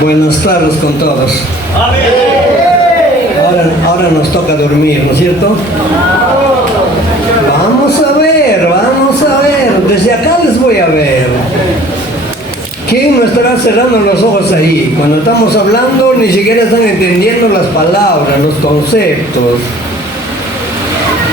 Buenas tardes con todos. Ahora nos toca dormir, ¿no es cierto? Vamos a ver. Desde acá les voy a ver. ¿Quién no estará cerrando los ojos ahí? Cuando estamos hablando ni siquiera están entendiendo las palabras, los conceptos.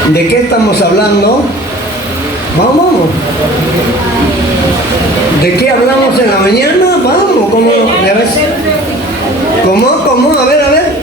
¿De qué estamos hablando? Vamos. ¿De qué hablamos en la mañana? Vamos, ¿cómo? ¿Cómo? A ver.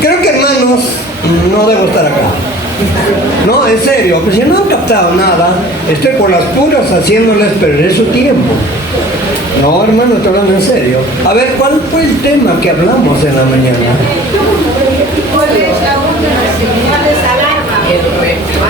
Creo que hermanos, no debo estar acá. No, en serio, pues si no han captado nada, estoy por las puras haciéndoles perder su tiempo. No, hermano, estoy hablando en serio. A ver, ¿cuál fue el tema que hablamos en la mañana? ¿Cuál es la una de las señales alarma?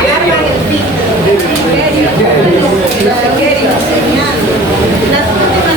Alarma del fin.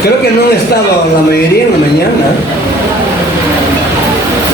Creo que no han estado la mayoría en la mañana.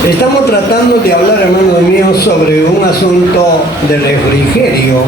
Estamos tratando de hablar, hermanos míos, sobre un asunto de refrigerio.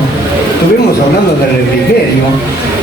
Estuvimos hablando de refrigerio.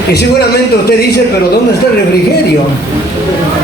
Y seguramente usted dice, pero ¿dónde está el refrigerio?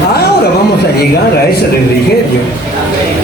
Ahora vamos a llegar a ese refrigerio.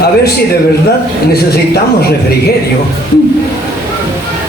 A ver si de verdad necesitamos refrigerio.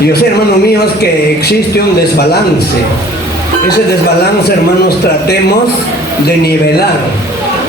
Yo sé, hermanos míos, que existe un desbalance. Ese desbalance, hermanos, tratemos de nivelar.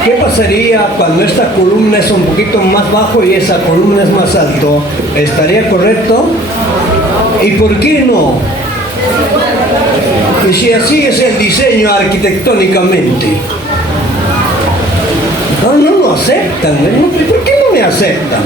¿Qué pasaría cuando esta columna es un poquito más bajo y esa columna es más alto? ¿Estaría correcto? ¿Y por qué no? Y si así es el diseño arquitectónicamente. No aceptan. ¿Por qué no me aceptan?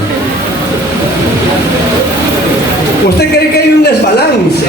¿Usted cree que hay un desbalance?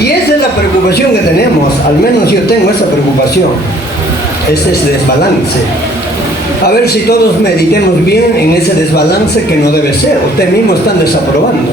Y esa es la preocupación que tenemos. Al menos yo tengo esa preocupación. Ese es desbalance. A ver si todos meditemos bien en ese desbalance que no debe ser. Usted mismo están desaprobando.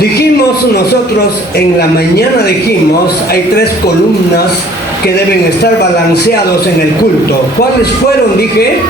Dijimos nosotros, en la mañana dijimos, hay 3 columnas que deben estar balanceados en el culto. ¿Cuáles fueron? Dije,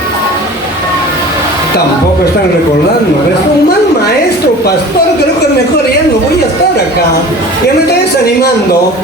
tampoco están recordando. Es un mal maestro, pastor, creo que mejor ya no voy a estar acá. Ya me estoy desanimando.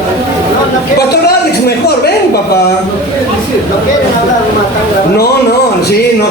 Pastor Alex, mejor, ven, papá. No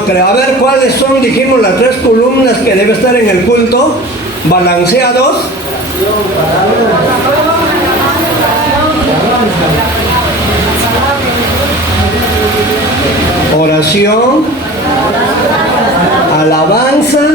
creo. A ver, ¿cuáles son? Dijimos las 3 columnas que debe estar en el culto, balanceados. Oración, alabanza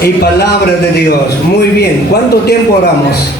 y palabra de Dios. Muy bien. ¿Cuánto tiempo oramos?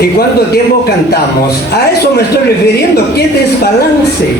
¿Y cuánto tiempo cantamos? A eso me estoy refiriendo. ¿Qué desbalance?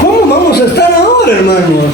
¿Cómo vamos a estar ahora, hermanos?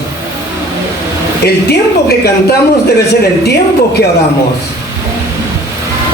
El tiempo que cantamos debe ser el tiempo que oramos.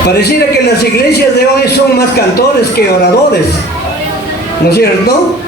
Pareciera que las iglesias de hoy son más cantores que oradores. ¿No es cierto?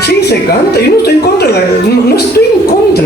Sí, se canta. Yo no estoy en contra,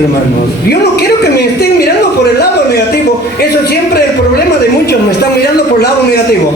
hermanos. Yo no quiero que me estén mirando por el lado negativo. Eso es siempre el problema de muchos. Me están mirando por el lado negativo.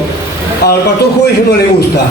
Al pastor Joyce no le gusta.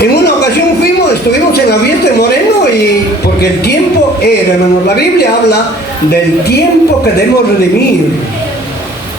En una ocasión estuvimos en la fiesta de Moreno y porque el tiempo era, hermanos, la Biblia habla del tiempo que debemos redimir.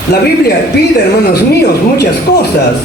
La Biblia pide, hermanos míos, muchas cosas.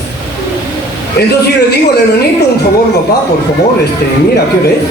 Entonces yo le digo al hermanito, un favor, papá, por favor, mira qué hora es.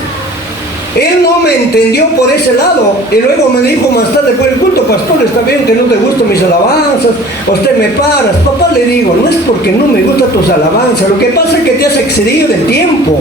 Él no me entendió por ese lado y luego me dijo más tarde por el culto, pastor, está bien que no te gustan mis alabanzas, usted me paras. Papá, le digo, no es porque no me gustan tus alabanzas, lo que pasa es que te has excedido del tiempo.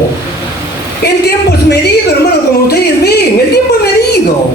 El tiempo es medido, hermano, como ustedes ven, el tiempo es medido.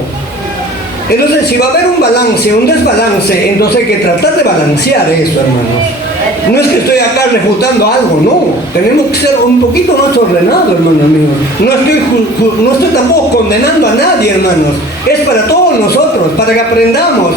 Entonces, si va a haber un balance, un desbalance, entonces hay que tratar de balancear eso, hermanos. No es que estoy acá refutando algo, no. Tenemos que ser un poquito más ordenados, hermanos míos. No estoy tampoco condenando a nadie, hermanos. Es para todos nosotros, para que aprendamos.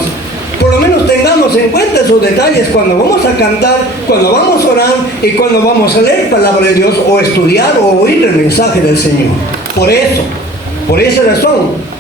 Por lo menos tengamos en cuenta esos detalles cuando vamos a cantar, cuando vamos a orar y cuando vamos a leer palabra de Dios o estudiar o oír el mensaje del Señor. Por esa razón.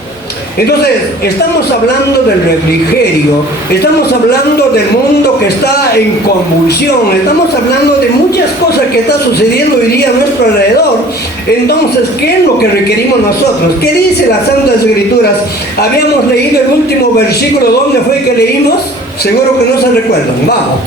Entonces, estamos hablando del refrigerio, estamos hablando del mundo que está en convulsión, estamos hablando de muchas cosas que están sucediendo hoy día a nuestro alrededor. Entonces, ¿qué es lo que requerimos nosotros? ¿Qué dice las Santas Escrituras? Habíamos leído el último versículo, ¿dónde fue que leímos? Seguro que no se recuerdan. Vamos.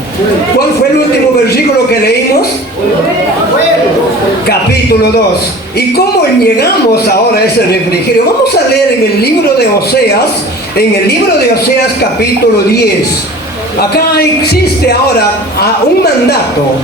¿Cuál fue el último versículo que leímos? Capítulo 2. ¿Y cómo llegamos ahora a ese refrigerio? Vamos a leer en el libro de Oseas, capítulo 10. Acá existe ahora un mandato,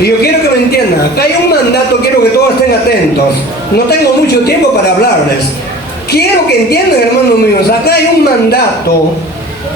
y yo quiero que me entiendan. Acá hay un mandato, quiero que todos estén atentos. No tengo mucho tiempo para hablarles. Quiero que entiendan, hermanos míos, acá hay un mandato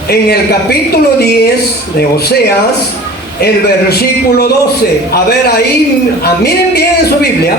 en el capítulo 10 de Oseas, el versículo 12. A ver ahí, miren bien en su Biblia.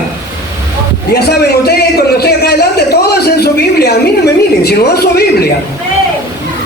Ya saben, ustedes cuando estoy acá adelante, todo es en su Biblia. A mí no me miren, sino en su Biblia.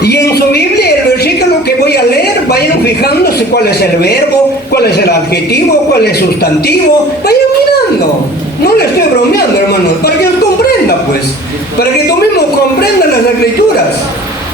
Y en su Biblia, el versículo que voy a leer, vayan fijándose cuál es el verbo, cuál es el adjetivo, cuál es el sustantivo. Vayan mirando. No le estoy bromeando, hermanos, para que os comprenda, pues. Para que tú mismo comprendas las escrituras.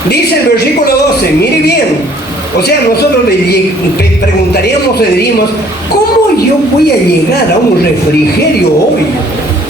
Dice el versículo 12, mire bien. O sea, nosotros le preguntaríamos, le diríamos, ¿cómo yo voy a llegar a un refrigerio hoy?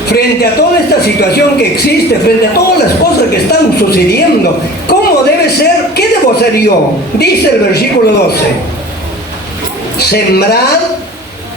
Frente a toda esta situación que existe, frente a todas las cosas que están sucediendo, ¿cómo debe ser? ¿Qué debo hacer yo? Dice el versículo 12, sembrad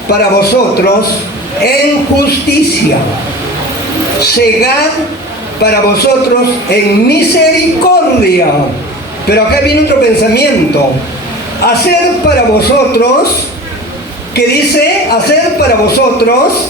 para vosotros en justicia, segad para vosotros en misericordia. Pero acá viene otro pensamiento, hacer para vosotros, ¿qué dice? Hacer para vosotros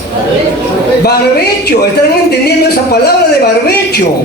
barbecho. ¿Están entendiendo esa palabra de barbecho?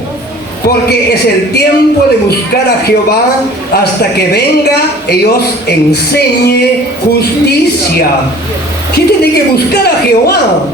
Porque es el tiempo de buscar a Jehová hasta que venga y os enseñe justicia. ¿Quién tiene que buscar a Jehová?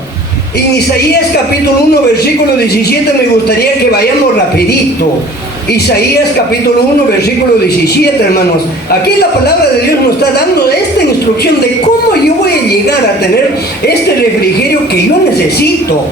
En Isaías capítulo 1 versículo 17 me gustaría que vayamos rapidito. Isaías capítulo 1 versículo 17, hermanos. Aquí la palabra de Dios nos está dando esta instrucción de cómo yo voy a llegar a tener este refrigerio que yo necesito.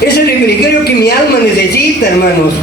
Ese refrigerio que mi alma necesita, hermanos.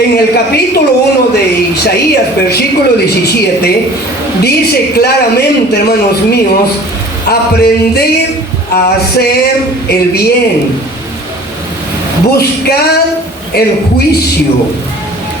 En el capítulo 1 de Isaías versículo 17 dice claramente, hermanos míos, aprended a hacer el bien, buscad el juicio,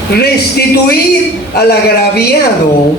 restituir al agraviado,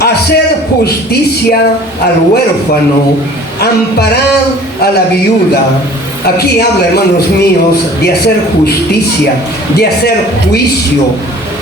hacer justicia al huérfano, amparar a la viuda. Aquí habla, hermanos míos, de hacer justicia, de hacer juicio.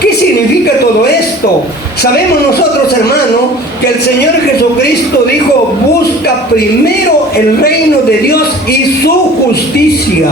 ¿Qué significa todo esto? Sabemos nosotros, hermano, que el Señor Jesucristo dijo, busca primero el reino de Dios y su justicia.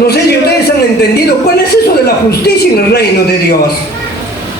No sé si ustedes han entendido cuál es eso de la justicia en el reino de Dios.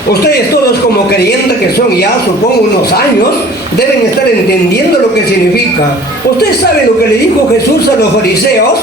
Ustedes todos como creyentes que son ya, supongo, unos años, deben estar entendiendo lo que significa. ¿Usted sabe lo que le dijo Jesús a los fariseos?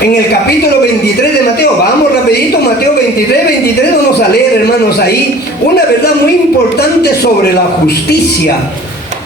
En el capítulo 23 de Mateo, vamos rapidito, Mateo 23, vamos a leer, hermanos, ahí una verdad muy importante sobre la justicia,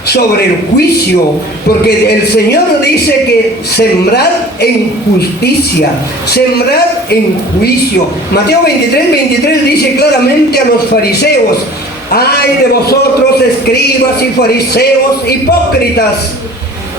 sobre el juicio, porque el Señor dice que sembrad en justicia, sembrad en juicio. Mateo 23 dice claramente a los fariseos, ay de vosotros escribas y fariseos hipócritas,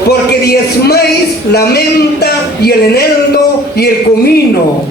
porque diezmáis la menta y el eneldo y el comino,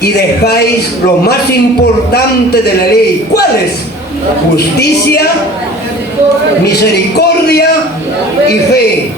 y dejáis lo más importante de la ley. ¿Cuál es? Justicia, misericordia y fe.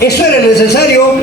Eso era necesario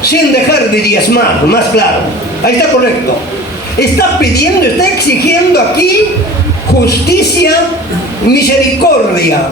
sin dejar de diezmar, más claro. Ahí está correcto. Está pidiendo, está exigiendo aquí justicia, misericordia.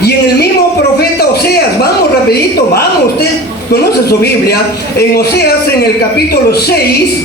Y en el mismo profeta Oseas, vamos rapidito, vamos, usted conoce su Biblia, en Oseas en el capítulo 6,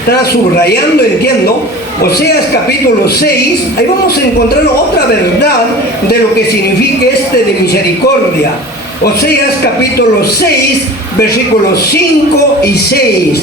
está subrayando, entiendo, Oseas capítulo 6, ahí vamos a encontrar otra verdad de lo que significa de misericordia. Oseas capítulo 6, versículos 5 y 6.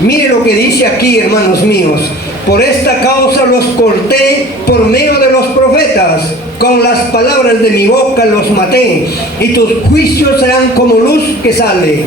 Mire lo que dice aquí, hermanos míos. Por esta causa los corté por medio de los profetas, con las palabras de mi boca los maté, y tus juicios serán como luz que sale.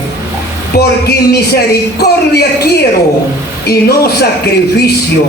Porque misericordia quiero, y no sacrificio,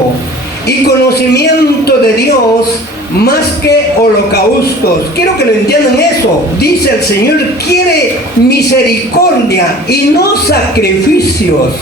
y conocimiento de Dios más que holocaustos. Quiero que lo entiendan eso. Dice el Señor, quiere misericordia y no sacrificios.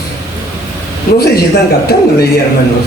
No sé si están captando la idea, hermanos.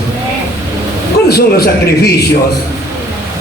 ¿Cuáles son los sacrificios?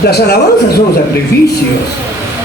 Las alabanzas son sacrificios.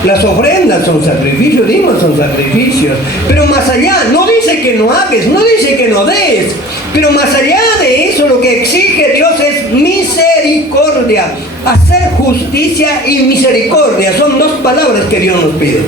Las ofrendas son sacrificios, dimas son sacrificios. Pero más allá, no dice que no hagas, no dice que no des. Pero más allá de eso, lo que exige Dios es misericordia. Hacer justicia y misericordia son dos palabras que Dios nos pide.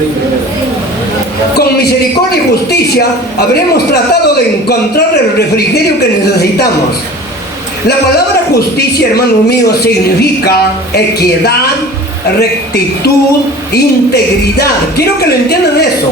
Con misericordia y justicia habremos tratado de encontrar el refrigerio que necesitamos. La palabra justicia, hermanos míos, significa equidad, rectitud, integridad. Quiero que lo entiendan eso.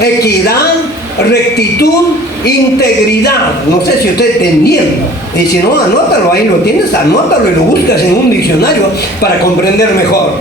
Equidad, rectitud, integridad. No sé si usted está entendiendo. Y si no, anótalo, ahí lo tienes, anótalo y lo buscas en un diccionario para comprender mejor.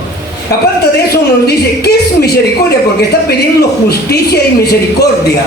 Aparte de eso nos dice, ¿qué es misericordia? Porque está pidiendo justicia y misericordia.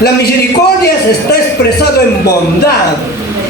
La misericordia se está expresado en bondad,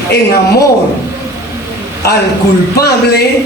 en amor al culpable,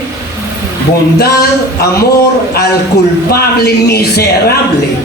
bondad, amor al culpable miserable.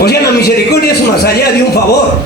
O sea, la misericordia es más allá de un favor.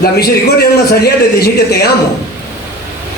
La misericordia es más allá de decirte te amo.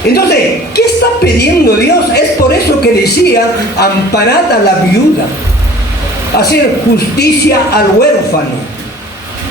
Entonces, ¿qué está pidiendo Dios? Es por eso que decía, amparad a la viuda, hacer justicia al huérfano.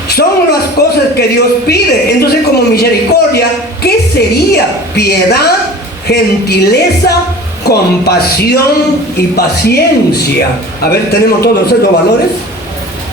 Son las cosas que Dios pide. Entonces, como misericordia, ¿qué sería? Piedad, gentileza, compasión y paciencia. A ver, ¿tenemos todos esos valores?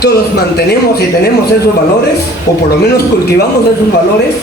¿Todos mantenemos y tenemos esos valores? ¿O por lo menos cultivamos esos valores?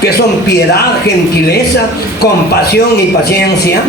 Que son piedad, gentileza, compasión y paciencia.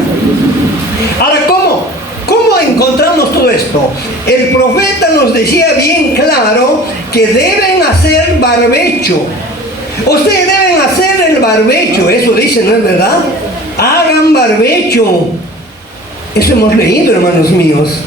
Ahora, ¿cómo encontramos todo esto? El profeta nos decía bien claro que deben hacer barbecho. Ustedes deben hacer el barbecho. Eso dice, ¿no es verdad? Hagan barbecho. Eso hemos leído, hermanos míos.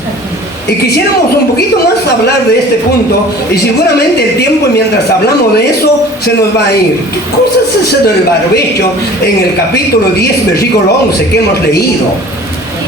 Y quisiéramos un poquito más hablar de este punto, y seguramente el tiempo mientras hablamos de eso se nos va a ir. ¿Qué cosa es eso del barbecho en el capítulo 10, versículo 11 que hemos leído?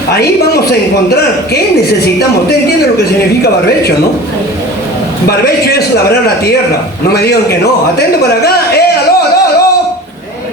Ahí vamos a encontrar qué necesitamos. ¿Usted entiende lo que significa barbecho, no? Barbecho es labrar la tierra. No me digan que no. Atento para acá. Aló.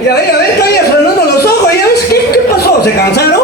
Ya ve, estoy cerrando los ojos. ¿Ya ves qué pasó? ¿Se cansaron?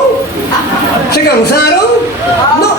¿Se cansaron? No.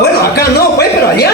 Bueno, acá no, pues, pero allá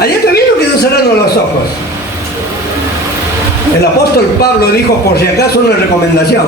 estoy viendo que están cerrando los ojos. El apóstol Pablo dijo, por si acaso, una recomendación: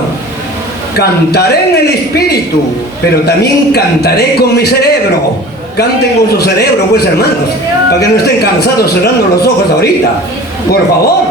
cantaré en el espíritu, pero también cantaré con mi cerebro. Canten con su cerebro, pues, hermanos, para que no estén cansados cerrando los ojos ahorita. Por favor.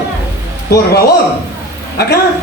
Acá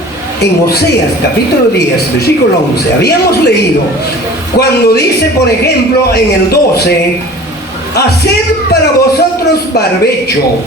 en Oseas capítulo 10, versículo 11, habíamos leído cuando dice, por ejemplo, en el 12, haced para vosotros barbecho.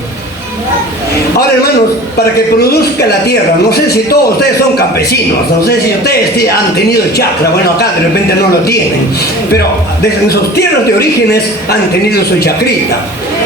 Ahora, hermanos, para que produzca la tierra, no sé si todos ustedes son campesinos, no sé si ustedes han tenido chacra, bueno, acá de repente no lo tienen, pero desde sus tierras de orígenes han tenido su chacrita.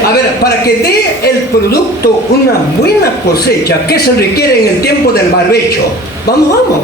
A ver, para que dé el producto una buena cosecha, ¿qué se requiere en el tiempo del barbecho? Vamos.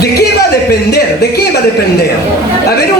¿De qué va a depender? A ver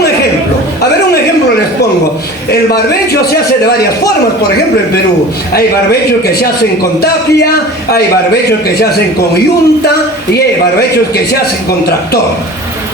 un ejemplo les pongo. El barbecho se hace de varias formas. Por ejemplo, en Perú hay barbechos que se hacen con tapia, hay barbechos que se hacen con yunta y hay barbechos que se hacen con tractor.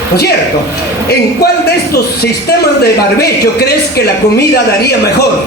¿No es cierto? ¿En cuál de estos sistemas de barbecho crees que la comida daría mejor?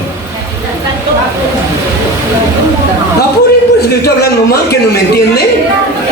Apuren, pues, que estoy hablando mal, que no me entienden.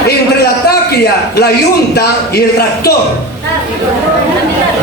Entre la tapia, la yunta y el tractor,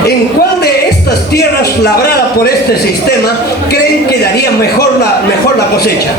¿en cuál de estas tierras labradas por este sistema creen que daría mejor la cosecha?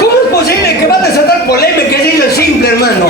¿Cómo es posible que va a desatar polémica? Es simple, hermano.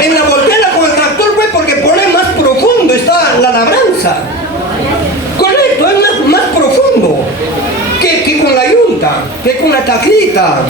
En la volteada con el tractor, pues, porque por ahí más profundo está la labranza. Correcto, es más profundo que con la yunta, que con la tacrita.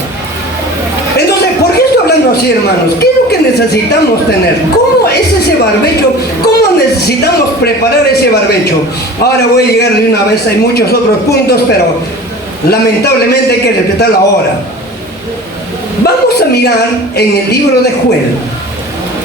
Entonces, ¿por qué estoy hablando así, hermanos? ¿Qué es lo que necesitamos tener? ¿Cómo es ese barbecho? ¿Cómo necesitamos preparar ese barbecho? Ahora voy a llegar de una vez, hay muchos otros puntos, pero lamentablemente hay que respetarlo ahora. Vamos a mirar en el libro de Joel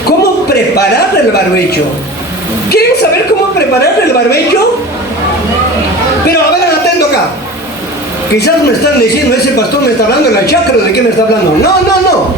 cómo preparar el barbecho. ¿Quieren saber cómo preparar el barbecho? Pero a ver, atento acá. Quizás me están diciendo, ese pastor me está hablando de la chakra, ¿de qué me está hablando? No, no, no.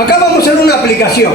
Acá vamos a hacer una aplicación.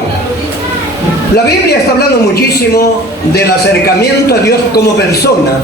La Biblia está hablando muchísimo del acercamiento a Dios como persona.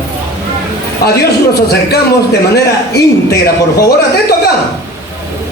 A Dios nos acercamos de manera íntegra. Por favor, atento acá.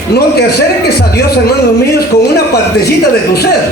No te acerques a Dios, hermanos míos, con una partecita de tu ser.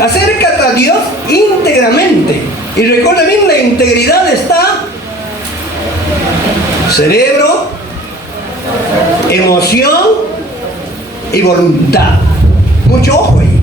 Acércate a Dios íntegramente. Y recuerda bien, la integridad está cerebro, emoción y voluntad. Mucho ojo ahí.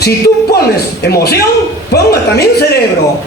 Si tú pones emoción, ponga también cerebro.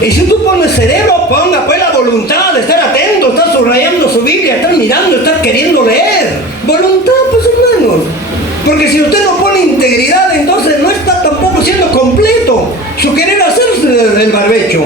Y si tú pones cerebro, ponga pues la voluntad de estar atento, estar subrayando su Biblia, estar mirando, estar queriendo leer. Voluntad, pues hermanos. Porque si usted no pone integridad, entonces no está tampoco siendo completo su querer hacerse del barbecho.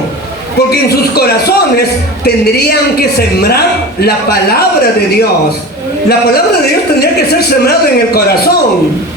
Porque en sus corazones tendrían que sembrar la palabra de Dios. La palabra de Dios tendría que ser sembrada en el corazón.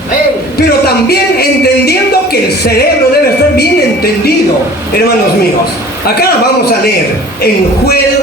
Pero también entendiendo que el cerebro debe estar bien entendido, hermanos míos. Acá vamos a leer en Joel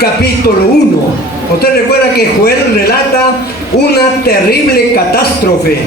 capítulo 1. Usted recuerda que Joel relata una terrible catástrofe.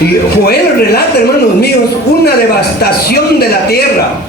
Y Joel relata, hermanos míos, una devastación de la tierra.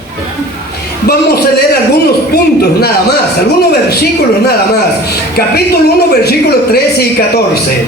Vamos a leer algunos puntos nada más, algunos versículos nada más. Capítulo 1, versículos 13 y 14.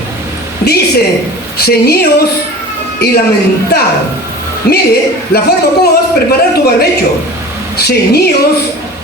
Dice, ceñíos y lamentad. Mire, la forma como vas a preparar tu barbecho. Ceñíos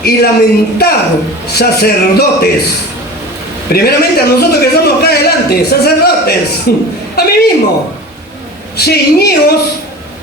y lamentad, sacerdotes. Primeramente a nosotros que estamos acá adelante, sacerdotes. A mí mismo. Ceñíos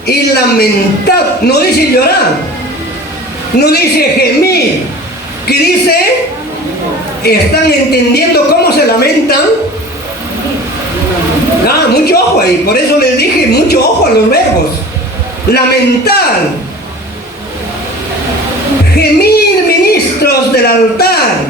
y lamentad. No dice llorar. No dice gemir, que dice, ¿están entendiendo cómo se lamentan? Mucho ojo ahí, por eso les dije, mucho ojo a los verbos. Lamentar, gemir, ministros del altar.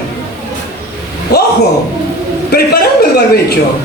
Ojo, preparando el barbecho.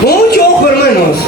Mucho ojo, hermanos.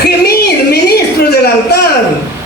Gemir, ministros del altar.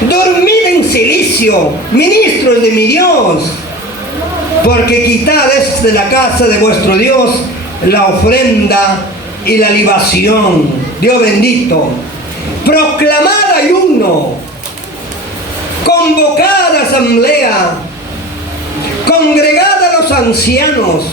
Dormid en silicio, ministros de mi Dios, porque quitad es de la casa de vuestro Dios la ofrenda y la libación. Dios bendito. Proclamad ayuno, convocad asamblea, congregad a los ancianos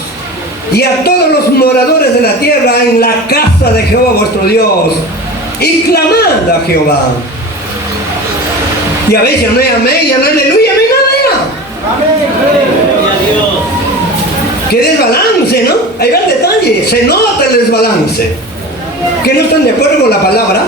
y a todos los moradores de la tierra en la casa de Jehová vuestro Dios, y clamad a Jehová. Y a veces no hay amén, ya no hay aleluya, no hay nada ya. Amén. Qué desbalance, ¿no? Ahí va el detalle, se nota el desbalance. ¿Que no están de acuerdo con la palabra?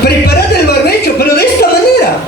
Preparad el barbecho, pero de esta manera.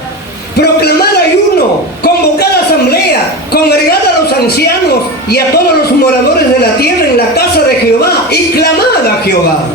Proclamad ayuno, convocad asamblea, congregad a los ancianos y a todos los moradores de la tierra en la casa de Jehová, y clamad a Jehová.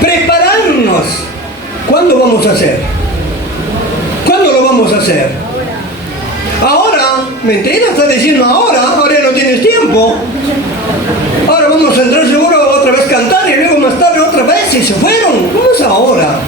Prepararnos. ¿Cuándo vamos a hacer? ¿Cuándo lo vamos a hacer? Ahora, mentira, está diciendo ahora ya no tienes tiempo. Ahora vamos a entrar seguro otra vez cantar y luego más tarde otra vez y se fueron. ¿Cómo es ahora?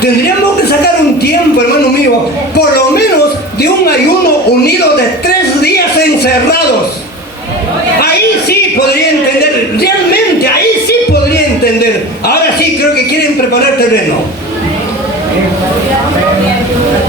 Tendríamos que sacar un tiempo, hermano mío, por lo menos de un ayuno unido de 3 días encerrados. Ahí sí podría entender, realmente, ahí sí podría entender. Ahora sí creo que quieren preparar terreno.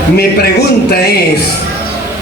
Mi pregunta es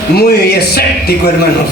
muy escéptico, hermanos.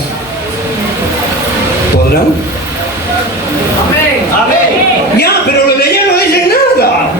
¿Podrán? Amén. Amén. Ya, pero los de allá no dicen nada.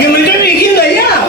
Yo me estoy dirigiendo allá.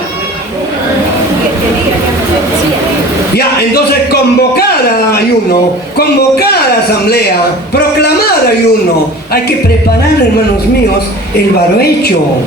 Ya, entonces convocar a ayuno, convocar a asamblea, proclamar ayuno. Hay que preparar, hermanos míos, el barbecho.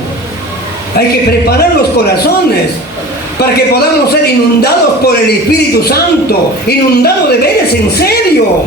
Hay que preparar los corazones para que podamos ser inundados por el Espíritu Santo, inundados de veras en serio.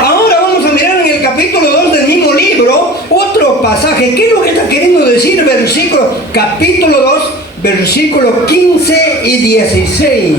Ahora vamos a mirar en el capítulo 2 del mismo libro otro pasaje. ¿Qué es lo que está queriendo decir capítulo 2, versículos 15 y 16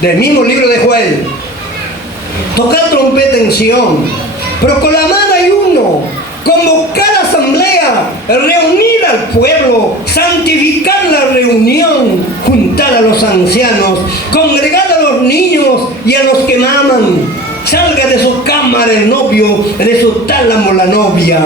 del mismo libro de Joel? Tocad trompeta en Sión, proclamad ayuno, convocar asamblea, reunir al pueblo, santificar la reunión, juntar a los ancianos, congregar a los niños y a los que maman, salga de su cámara el novio, de su tálamo la novia.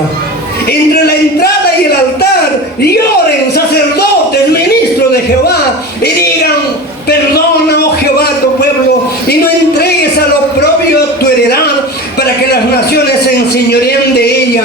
Entre la entrada y el altar lloren sacerdotes, ministros de Jehová, y digan: perdona, oh Jehová, tu pueblo, y no entregues al oprobio tu heredad, para que las naciones se enseñoreen de ella.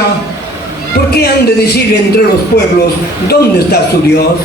¿Por qué han de decir entre los pueblos: ¿dónde está su Dios?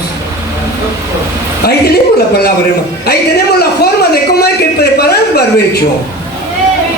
Ahí tenemos la palabra, hermano. Ahí tenemos la forma de cómo hay que preparar barbecho.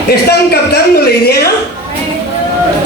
¿Están captando la idea?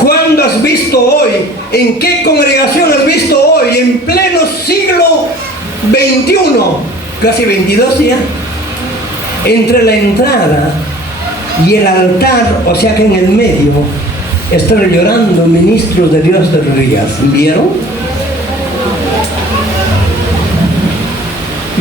¿Cuándo has visto hoy? ¿En qué congregación has visto hoy? En pleno siglo XXI, casi 22 ya, entre la entrada y el altar, o sea que en el medio, están llorando ministros de Dios de rodillas. ¿Vieron?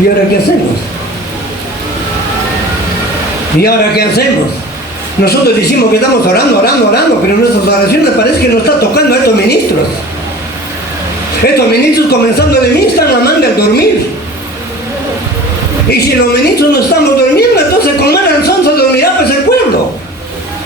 ¿Y ahora qué hacemos? ¿Y ahora qué hacemos? Nosotros decimos que estamos orando, pero en nuestras oraciones parece que nos está tocando a estos ministros. Estos ministros, comenzando de mí, están amando el dormir. Y si los ministros no estamos durmiendo, entonces con más razón se dormirá pues el pueblo.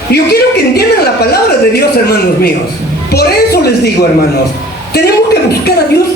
Yo quiero que entiendan la palabra de Dios, hermanos míos. Por eso les digo, hermanos, tenemos que buscar a Dios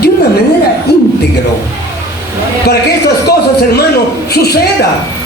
de una manera íntegra, para que estas cosas, hermano, sucedan.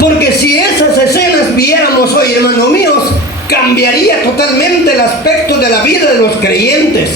Porque si esas escenas viéramos hoy, hermanos míos, cambiaría totalmente el aspecto de la vida de los creyentes.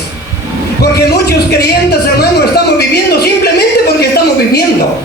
Porque muchos creyentes, hermanos, estamos viviendo simplemente porque estamos viviendo.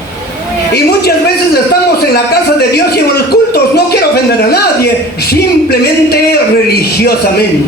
Y muchas veces estamos en la casa de Dios y en los cultos, no quiero ofender a nadie, simplemente religiosamente.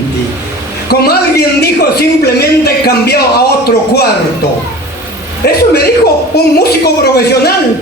Como alguien dijo, simplemente cambió a otro cuarto. Eso me dijo un músico profesional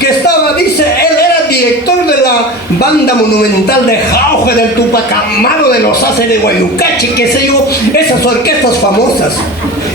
que estaba, dice, él era director de la banda monumental de Jauja, del Tupac Amaru, de los Aces de Guayucachi, qué sé yo, esas orquestas famosas.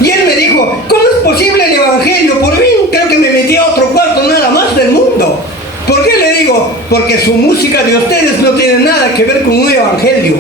Y él me dijo: ¿cómo es posible el evangelio? Por mí creo que me metí a otro cuarto nada más del mundo. ¿Por qué le digo? Porque su música de ustedes no tiene nada que ver con un evangelio.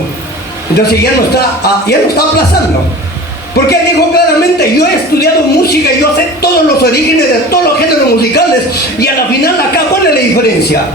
Entonces ya no está aplazando. Porque él dijo claramente: yo he estudiado música y yo sé todos los orígenes de todos los géneros musicales, y a la final acá, ¿cuál es la diferencia?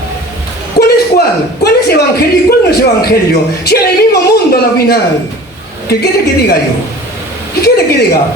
¿Cuál es cuál? ¿Cuál es evangelio y cuál no es evangelio? Si es el mismo mundo a la final. ¿Qué quiere que diga yo? ¿Qué quiere que diga?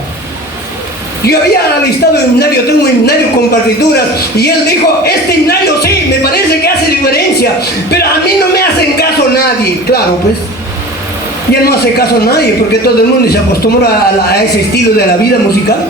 Yo había alistado un himnario, tengo un himnario con partituras, y él dijo: este himnario sí, me parece que hace diferencia, pero a mí no me hacen caso nadie. Claro, pues. Ya no hace caso a nadie, porque todo el mundo se acostumbra a ese estilo de la vida musical.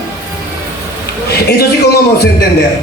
Entonces, ¿cómo vamos a entender?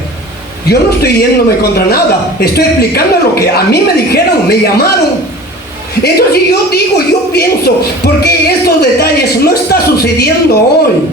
Yo no estoy yéndome contra nada, estoy explicando lo que a mí me dijeron, me llamaron. Entonces yo pienso, ¿por qué estos detalles no está sucediendo hoy?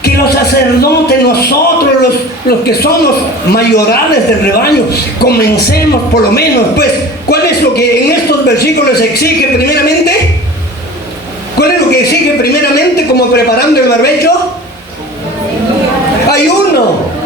Que los sacerdotes, nosotros los que somos mayorales del rebaño, comencemos por lo menos, pues, ¿cuál es lo que en estos versículos exige primeramente? ¿Cuál es lo que exige primeramente como preparando el barbecho? Ayuno.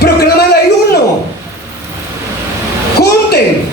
Proclamar ayuno. Junten.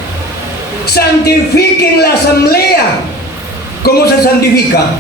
Santifiquen la asamblea. ¿Cómo se santifica?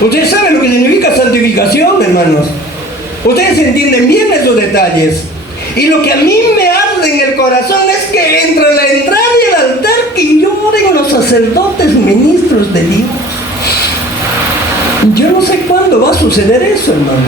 Ustedes saben lo que significa santificación, hermanos. Ustedes entienden bien esos detalles. Y lo que a mí me arde en el corazón es que entre la entrada y el altar que lloren los sacerdotes, ministros de Dios. Yo no sé cuándo va a suceder eso, hermano.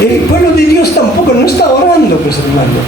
El pueblo de Dios tampoco no está orando, pues, hermano.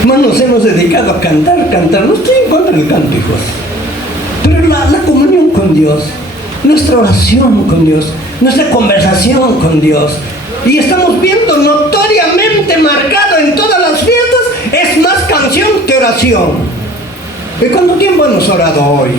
Hermanos, hemos dedicado a cantar. No estoy en contra del canto, hijos. Pero la comunión con Dios, nuestra oración con Dios, nuestra conversación con Dios. Y estamos viendo notoriamente marcado en todas las fiestas, es más canción que oración. ¿Y cuánto tiempo hemos orado hoy?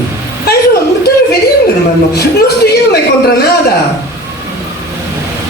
A eso me estoy refiriendo, hermano. No estoy yéndome contra nada.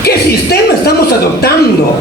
¿Qué sistema estamos adoptando?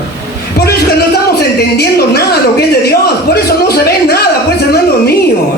Por eso que no estamos entendiendo nada de lo que es de Dios. Por eso no se ve nada, pues, hermanos míos.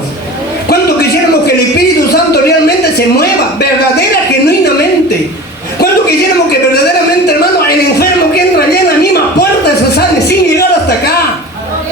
¿Cuánto quisiéramos que el Espíritu Santo realmente se mueva, verdadera, genuinamente? ¿Cuánto quisiéramos que verdaderamente, hermano, el enfermo que entra allá en la misma puerta se sale sin llegar hasta acá?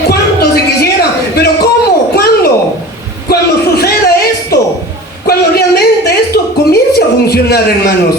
¿Cuánto se quisiera? ¿Pero cómo? ¿Cuándo? Cuando suceda esto, cuando realmente esto comience a funcionar, hermanos.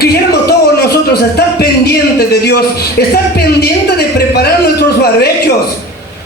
Quisiéramos todos nosotros nosotros estar pendientes de Dios, estar pendientes de preparar nuestros barbechos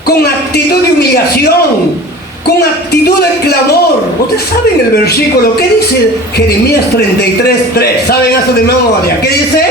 con actitud de humillación, con actitud de clamor. Ustedes saben el versículo, ¿qué dice Jeremías 33:3? ¿Saben eso de memoria? ¿Qué dice?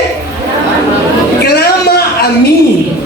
Clama a mí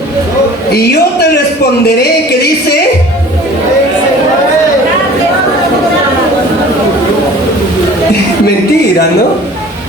y yo te responderé. ¿Qué dice? Mentira, ¿no?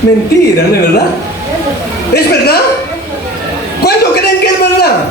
Mentira, ¿no es verdad? ¿Es verdad? ¿Cuántos creen que es verdad?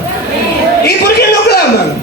¿Y por qué no claman?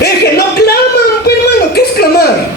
Es que no claman, pues, hermano. ¿Qué es clamar?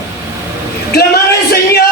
Clamar al Señor.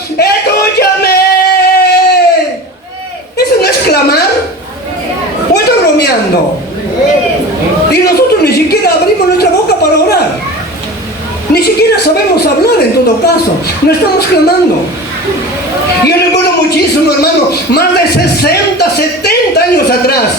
¡Escúchame! ¿Eso no es clamar? ¿O estoy bromeando? Y nosotros ni siquiera abrimos nuestra boca para orar. Ni siquiera sabemos hablar en todo caso. No estamos clamando. Yo recuerdo muchísimo, hermano, más de 60, 70 años atrás,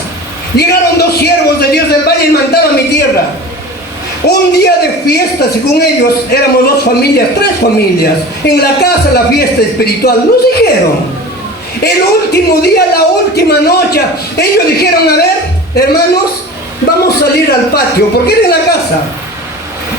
llegaron dos siervos de Dios del Valle del Mantaro a mi tierra. Un día de fiesta, según ellos, éramos dos familias, tres familias. En la casa, la fiesta espiritual. Nos dijeron, el último día, la última noche, ellos dijeron, a ver, hermanos, vamos a salir al patio, porque era en la casa.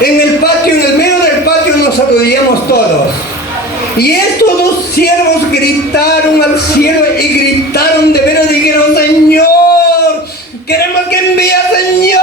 En el patio, en el medio del patio nos arrodillamos todos. Y estos dos siervos gritaron al cielo y gritaron de veras, dijeron, Señor, queremos que envíe, Señor,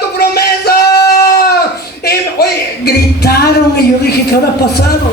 tu promesa. Y, oye, gritaron y yo dije, ¿qué habrá pasado?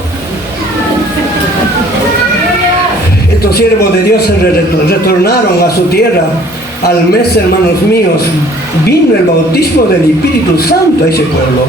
Estos siervos de Dios se retornaron a su tierra. Al mes, hermanos míos, vino el bautismo del Espíritu Santo a ese pueblo.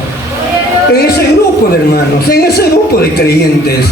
En ese grupo de hermanos, en ese grupo de creyentes.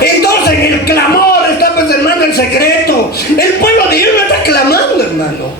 Entonces en el clamor está, pues, hermano, el secreto. El pueblo de Dios no está clamando, hermano.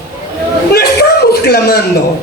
No estamos clamando.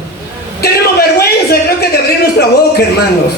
Tenemos vergüenza, creo que de abrir nuestra boca, hermanos.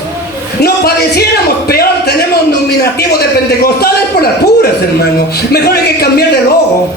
No padeciéramos peor, tenemos nominativo de pentecostales por las puras, hermano. Mejor hay que cambiar de logo.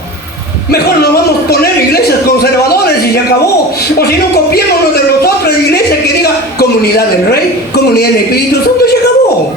Mejor nos vamos a poner iglesias conservadoras y se acabó. O si no, copiémonos de los otras iglesias que diga Comunidad del Rey, Comunidad del Espíritu Santo, y se acabó.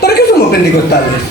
¿Para qué somos pentecostales?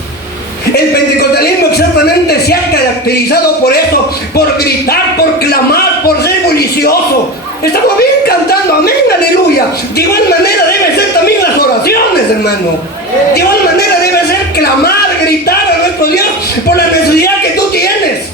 El pentecostalismo exactamente se ha caracterizado por eso, por gritar, por clamar, por ser bullicioso. Estamos bien cantando, amén, aleluya. De igual manera debe ser también las oraciones, hermano. De igual manera debe ser clamar, gritar a nuestro Dios por la necesidad que tú tienes.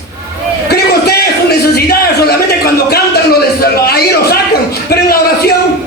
Creo que ustedes su necesidad solamente cuando cantan, ahí lo sacan. Pero en la oración,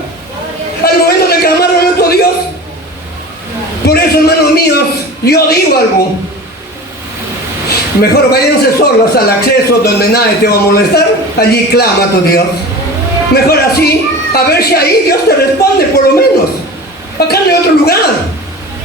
al momento de clamar a nuestro Dios. Por eso, hermanos míos, yo digo algo. Mejor váyanse solos al acceso donde nadie te va a molestar. Allí clama a tu Dios. Mejor así, a ver si ahí Dios te responde por lo menos. Acá no hay otro lugar.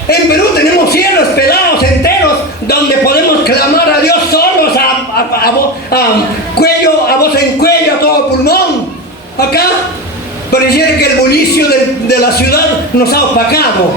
En Perú tenemos sierras pelados enteros donde podemos clamar a Dios solos, a voz en cuello, a todo pulmón. Acá pareciera que el bullicio de la ciudad nos ha opacado.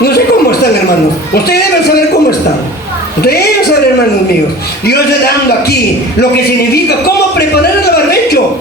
No sé cómo están, hermanos. Ustedes deben saber cómo están. Ustedes deben saber, hermanos míos. Yo estoy dando aquí lo que significa cómo preparar el barbecho.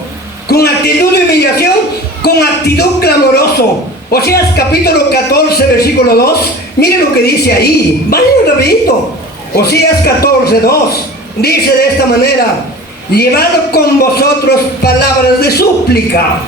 Con actitud de humillación, con actitud clamoroso. Oseas capítulo 14, versículo 2. Miren lo que dice ahí. Vayan rapidito. Oseas 14, 2. Dice de esta manera: llevad con vosotros palabras de súplica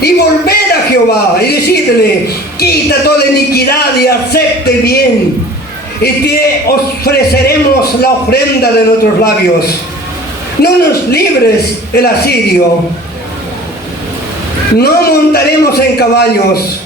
y volved a Jehová y decidle: quita toda iniquidad y acepte bien, y te ofreceremos la ofrenda de nuestros labios. No nos libres el asirio, no montaremos en caballos,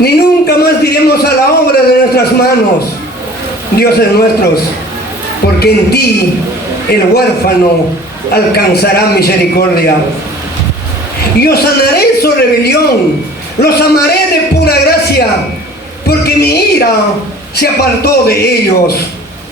ni nunca más diremos a la obra de nuestras manos: dioses nuestros, porque en ti el huérfano alcanzará misericordia. Yo sanaré su rebelión, los amaré de pura gracia, porque mi ira se apartó de ellos.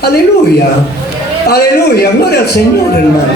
Aleluya, aleluya, gloria al Señor, hermano.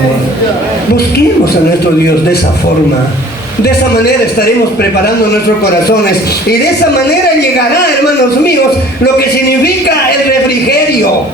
Busquemos a nuestro Dios de esa forma. De esa manera estaremos preparando nuestros corazones, y de esa manera llegará, hermanos míos, lo que significa el refrigerio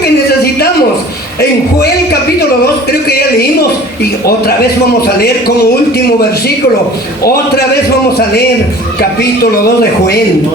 que necesitamos. En Joel capítulo 2, creo que ya leímos, y otra vez vamos a leer como último versículo. Otra vez vamos a leer capítulo 2 de Joel,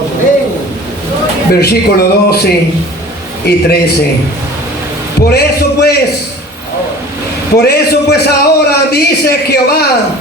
versículo 12 y 13. Por eso pues ahora dice Jehová,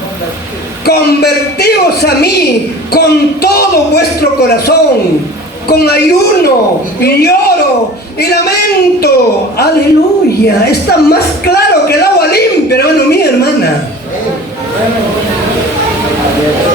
convertíos a mí con todo vuestro corazón, con ayuno y lloro y lamento. Aleluya. Está más claro que el agua limpia, hermano mío, hermana.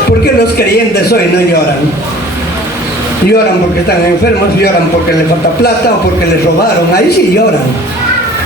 ¿Por qué los creyentes hoy no lloran? Lloran porque están enfermos, lloran porque les falta plata o porque les robaron. Ahí sí lloran.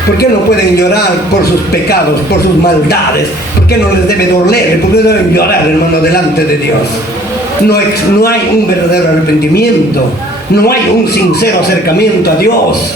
¿Por qué no pueden llorar por sus pecados, por sus maldades? ¿Por qué no les debe doler? ¿Por qué no deben llorar, hermano, delante de Dios? No hay un verdadero arrepentimiento. No hay un sincero acercamiento a Dios.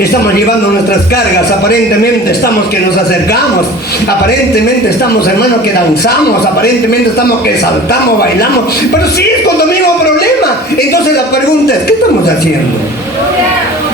Estamos llevando nuestras cargas, aparentemente estamos que nos acercamos, aparentemente estamos, hermano, que danzamos, aparentemente estamos que saltamos, bailamos, pero sí es con el mismo problema. Entonces la pregunta es, ¿qué estamos haciendo?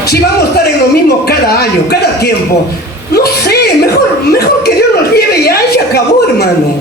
Si vamos a estar en lo mismo cada año, cada tiempo, no sé, mejor que Dios nos lleve y ahí se acabó, hermano.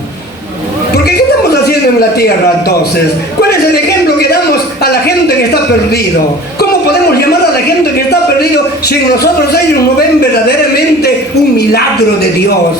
Porque ¿qué estamos haciendo en la tierra entonces? ¿Cuál es el ejemplo que damos a la gente que está perdido? ¿Cómo podemos llamar a la gente que está perdido si en nosotros ellos no ven verdaderamente un milagro de Dios?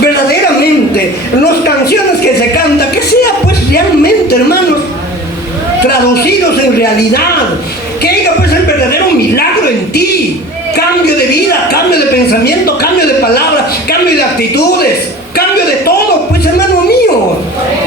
Verdaderamente, las canciones que se cantan, que sea pues realmente, hermanos, traducidos en realidad, que haya pues el verdadero milagro en ti. Cambio de vida, cambio de pensamiento, cambio de palabras, cambio de actitudes, cambio de todo, pues hermano mío.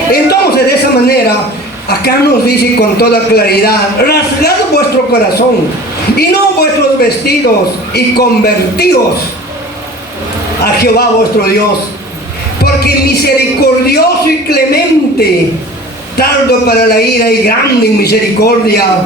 Entonces de esa manera, acá nos dice con toda claridad, rasgad vuestro corazón y no vuestros vestidos y convertíos a Jehová vuestro Dios, porque misericordioso y clemente, tardo para la ira y grande en misericordia,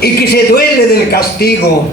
y que se duele del castigo.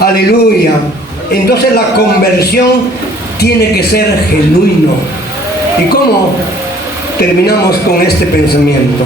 Aleluya. Entonces la conversión tiene que ser genuino. ¿Y cómo terminamos con este pensamiento?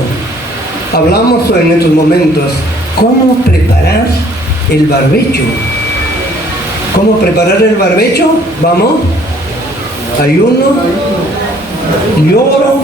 Hablamos en estos momentos cómo preparar el barbecho. ¿Cómo preparar el barbecho? Vamos. Ayuno, lloro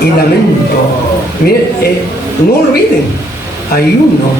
y lamento. Miren, no olviden. Ayuno,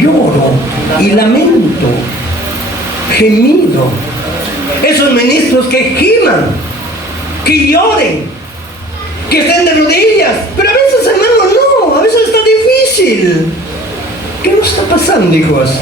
lloro y lamento, gemido. Esos ministros que giman, que lloren, que estén de rodillas. Pero a veces, hermano, no, a veces está difícil. ¿Qué nos está pasando, hijos?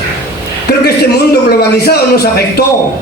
Creo que este mundo globalizado nos afectó.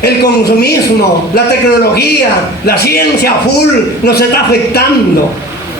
El consumismo, la tecnología, la ciencia full nos está afectando.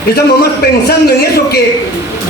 Estamos más pensando en eso que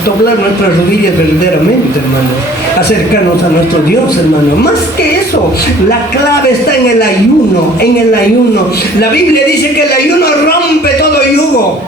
doblar nuestras rodillas verdaderamente, hermano. Acercarnos a nuestro Dios, hermano. Más que eso, la clave está en el ayuno, en el ayuno. La Biblia dice que el ayuno rompe todo yugo.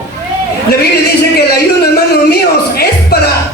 La Biblia dice que el ayuno, hermanos míos, es para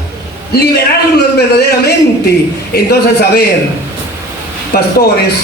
liberarnos verdaderamente. Entonces, a ver, pastores,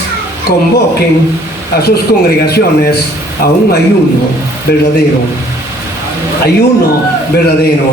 convoquen a sus congregaciones a un ayuno verdadero. Ayuno verdadero.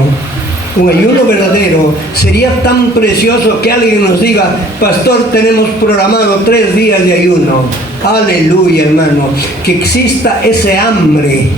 Un ayuno verdadero. Sería tan precioso que alguien nos diga, pastor, tenemos programado 3 días de ayuno. Aleluya, hermano. Que exista ese hambre.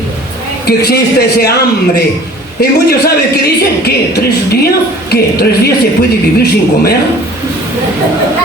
Que exista ese hambre. Y muchos saben que dicen, ¿qué? ¿3 días? ¿Qué? ¿3 días se puede vivir sin comer?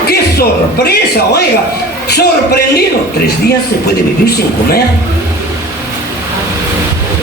¡Qué sorpresa! Oiga, sorprendido. 3 días se puede vivir sin comer.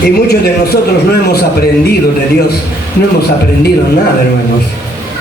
Y muchos de nosotros no hemos aprendido de Dios, no hemos aprendido nada, hermanos.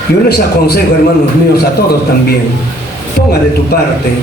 Yo les aconsejo, hermanos míos, a todos también, ponga de tu parte,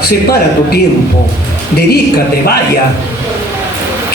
separa tu tiempo, dedícate, vaya,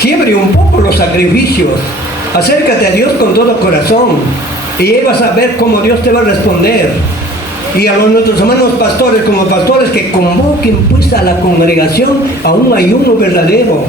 quiebre un poco los sacrificios, acércate a Dios con todo corazón y ahí vas a ver cómo Dios te va a responder. Y a nuestros hermanos pastores, como pastores, que convoquen pues a la congregación a un ayuno verdadero.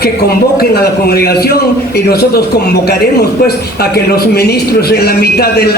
Que convoquen a la congregación y nosotros convocaremos pues a que los ministros en la mitad de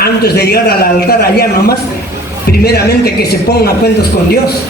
antes de llegar al altar allá nomás, primeramente que se pongan a cuentas con Dios.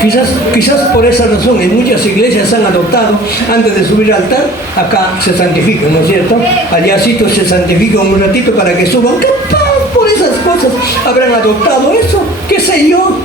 Quizás por esa razón en muchas iglesias han adoptado, antes de subir al altar, acá se santifican, ¿no es cierto? Allá sí se santifican un ratito para que suban. Capaz por esas cosas habrán adoptado eso, qué sé yo.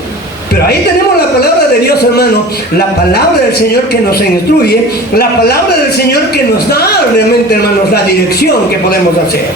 Pero ahí tenemos la palabra de Dios, hermano, la palabra del Señor que nos instruye, la palabra del Señor que nos da realmente, hermanos, la dirección que podemos hacer.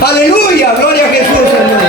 Aleluya, gloria a Jesús, hermano.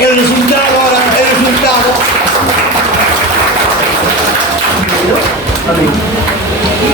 El resultado ahora, el resultado.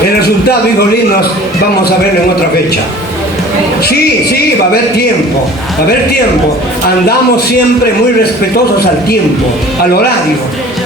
El resultado, hijos lindos, vamos a verlo en otra fecha. Sí, va a haber tiempo, va a haber tiempo. Andamos siempre muy respetuosos al tiempo, al horario.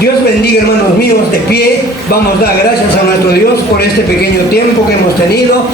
Dios bendiga, hermanos míos, de pie. Vamos a dar gracias a nuestro Dios por este pequeño tiempo que hemos tenido.